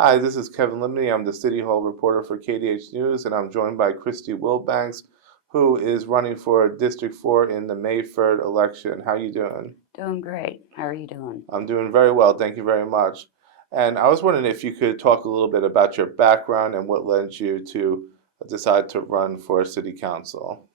Hi, this is Kevin Limney. I'm the City Hall reporter for KDH News, and I'm joined by Christy Wilbanks, who is running for District 4 in the May 3rd election. How you doing? Doing great. How are you doing? I'm doing very well, thank you very much. And I was wondering if you could talk a little bit about your background and what led you to decide to run for City Council.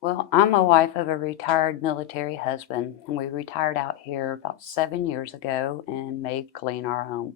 Well, I'm a wife of a retired military husband, and we retired out here about 7 years ago and made Killeen our home.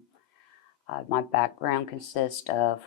My background consists of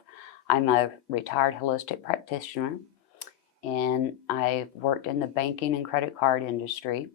I'm a retired holistic practitioner, and I've worked in the banking and credit card industry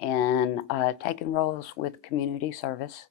and taken roles with community service.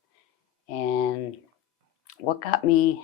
And what got me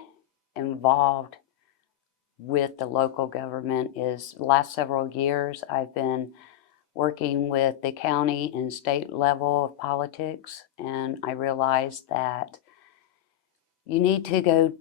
involved with the local government is the last several years I've been working with the county and state level of politics, and I realized that you need to go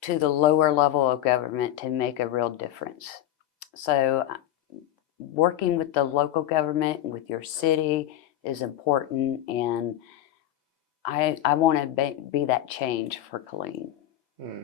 to the lower level of government to make a real difference. So working with the local government, with your city is important, and I want to be that change for Killeen. Hmm.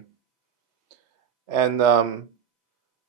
And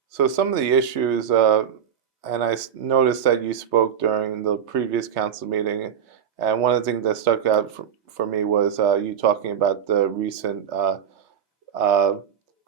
so some of the issues, and noticed that you spoke during the previous council meeting, and one of the things that stuck out for me was you talking about the recent uh,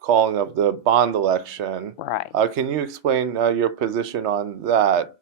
calling of the bond election. Right. Can you explain your position on that?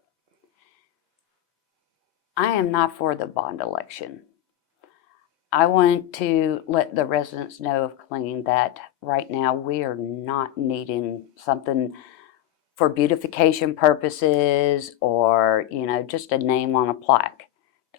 I am not for the bond election. I want to let the residents know of Killeen that right now we are not needing something for beautification purposes or, just a name on a plaque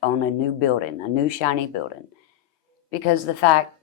on a new building, a new shiny building. Because the fact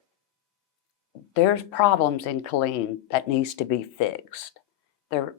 there's problems in Killeen that needs to be fixed. The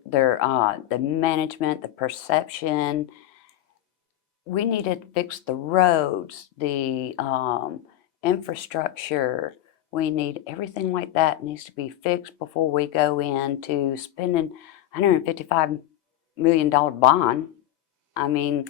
management, the perception. We need to fix the roads, the infrastructure. We need everything like that needs to be fixed before we go into spending $155 million bond. I mean,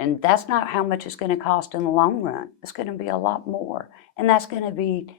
and that's not how much it's going to cost in the long run. It's going to be a lot more. And that's going to be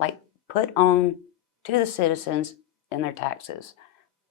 like put on to the citizens in their taxes.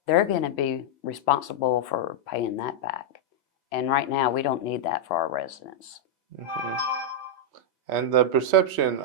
They're going to be responsible for paying that back. And right now, we don't need that for our residents. Hmm. And the perception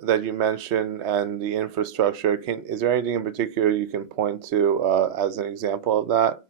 that you mentioned and the infrastructure, is there anything in particular you can point to as an example of that?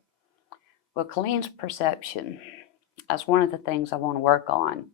Well, Killeen's perception, that's one of the things I want to work on.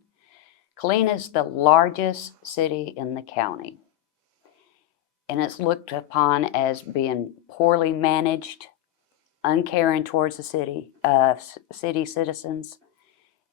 Killeen is the largest city in the county, and it's looked upon as being poorly managed, uncaring towards the city citizens,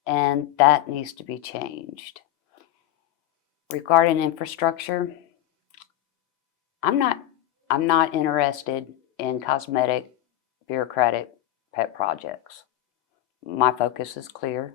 and that needs to be changed. Regarding infrastructure, I'm not interested in cosmetic, bureaucratic pet projects. My focus is clear: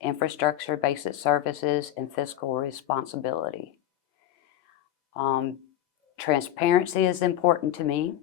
infrastructure, basic services, and fiscal responsibility. Transparency is important to me,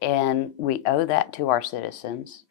and we owe that to our citizens.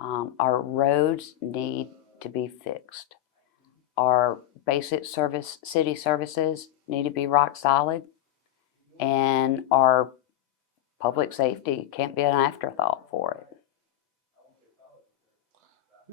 Our roads need to be fixed. Our basic city services need to be rock solid, and our public safety can't be an afterthought for it.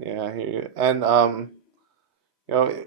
Yeah, I hear you. And you know,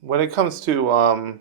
when it comes to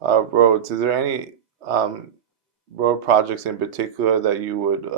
roads, is there any road projects in particular that you would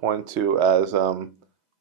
point to as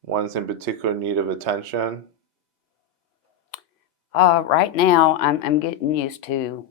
ones in particular need of attention? Right now, I'm getting used to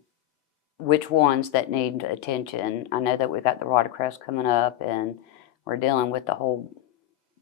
which ones that need attention. I know that we've got the watercress coming up, and we're dealing with the whole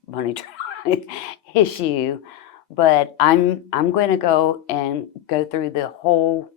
money issue. But I'm going to go through the whole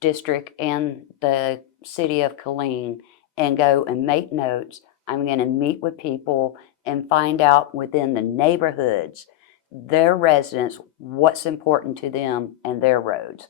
district and the city of Killeen and go and make notes. I'm going to meet with people and find out within the neighborhoods, their residents, what's important to them and their roads.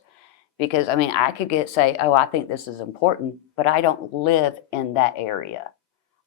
Because I mean, I could say, oh, I think this is important, but I don't live in that area.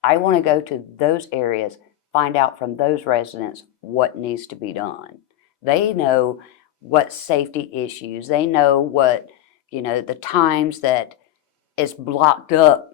I want to go to those areas, find out from those residents what needs to be done. They know what safety issues, they know what You know, the times that it's blocked up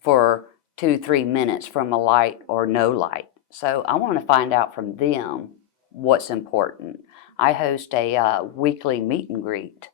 for 2-3 minutes from a light or no light. So I want to find out from them what's important. I host a weekly meet and greet.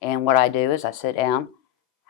And what I do is I sit down,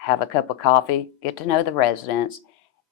have a cup of coffee, get to know the residents,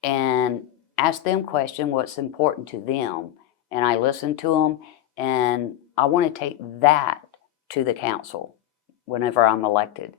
and ask them questions what's important to them. And I listen to them, and I want to take that to the council whenever I'm elected.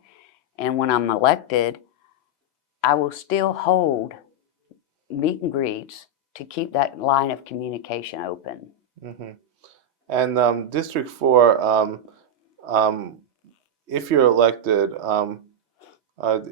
And when I'm elected, I will still hold meet and greets to keep that line of communication open. Mm-hmm. And District 4, if you're elected,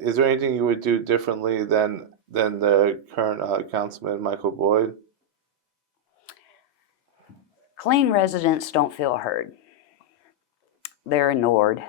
is there anything you would do differently than the current Councilman Michael Boyd? Killeen residents don't feel heard. They're ignored.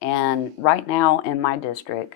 And right now in my district,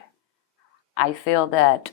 I feel that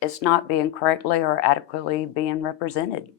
it's not being correctly or adequately being represented.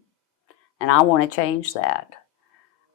And I want to change that.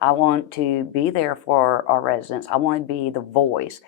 I want to be there for our residents. I want to be the voice.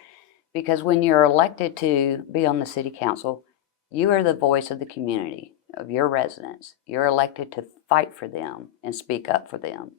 Because when you're elected to be on the city council, you are the voice of the community, of your residents. You're elected to fight for them and speak up for them.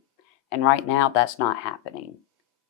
And right now, that's not happening.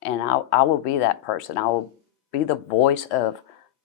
And I will be that person. I will be the voice of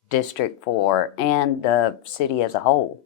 District 4 and the city as a whole.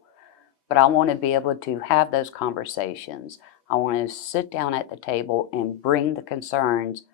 But I want to be able to have those conversations. I want to sit down at the table and bring the concerns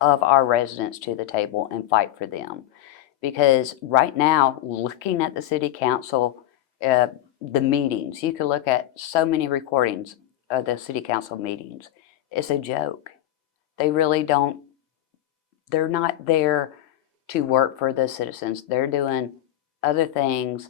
of our residents to the table and fight for them. Because right now, looking at the city council, the meetings, you can look at so many recordings of the city council meetings. It's a joke. They really don't, they're not there to work for the citizens. They're doing other things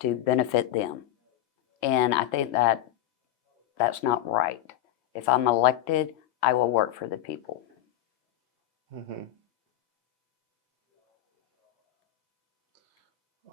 to benefit them. And I think that that's not right. If I'm elected, I will work for the people. Mm-hmm.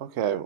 Okay.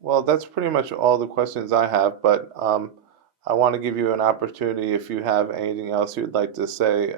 Well, that's pretty much all the questions I have, but I want to give you an opportunity if you have anything else you'd like to say.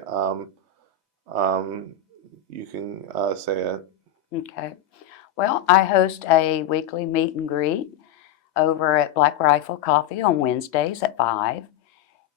You can say it. Okay. Well, I host a weekly meet and greet over at Black Rifle Coffee on Wednesdays at 5.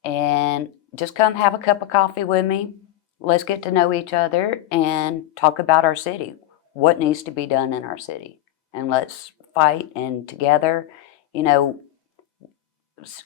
And just come have a cup of coffee with me. Let's get to know each other and talk about our city, what needs to be done in our city. And let's fight and together, you know,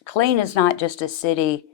Killeen is not just a city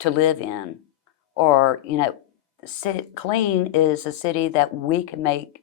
to live in, or, you know, Killeen is a city that we can make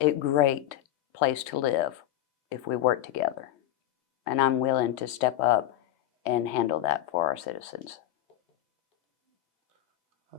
a great place to live if we work together. And I'm willing to step up and handle that for our citizens.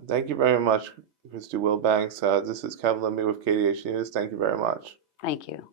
Thank you very much, Christy Wilbanks. This is Kevin Lemmy with KDH News. Thank you very much. Thank you.